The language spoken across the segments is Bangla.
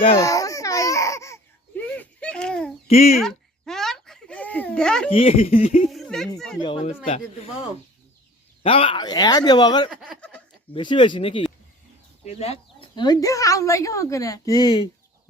দাও কি কি কি অবস্থা এক দেবো আবার বেশি বেশি নাকি কি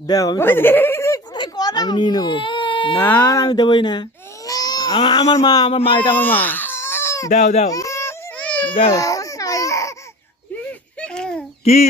দেও আমি নিয়ে নেবো না আমি দেবোই না আমার মা এটা আমার মা দাও দাও দাও কি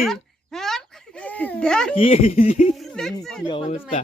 কি কি অবস্থা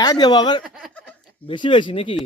এক দেবো আবার বেশি বেশি নাকি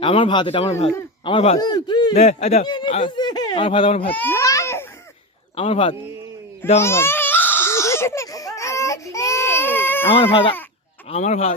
আমার ভাত এটা আমার ভাত দে দাও আমার ভাত আমার ভাত দাও আমার ভাত আমার ভাত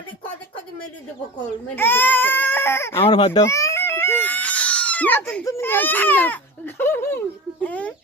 আমার ভাত দাও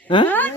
হ্যাঁ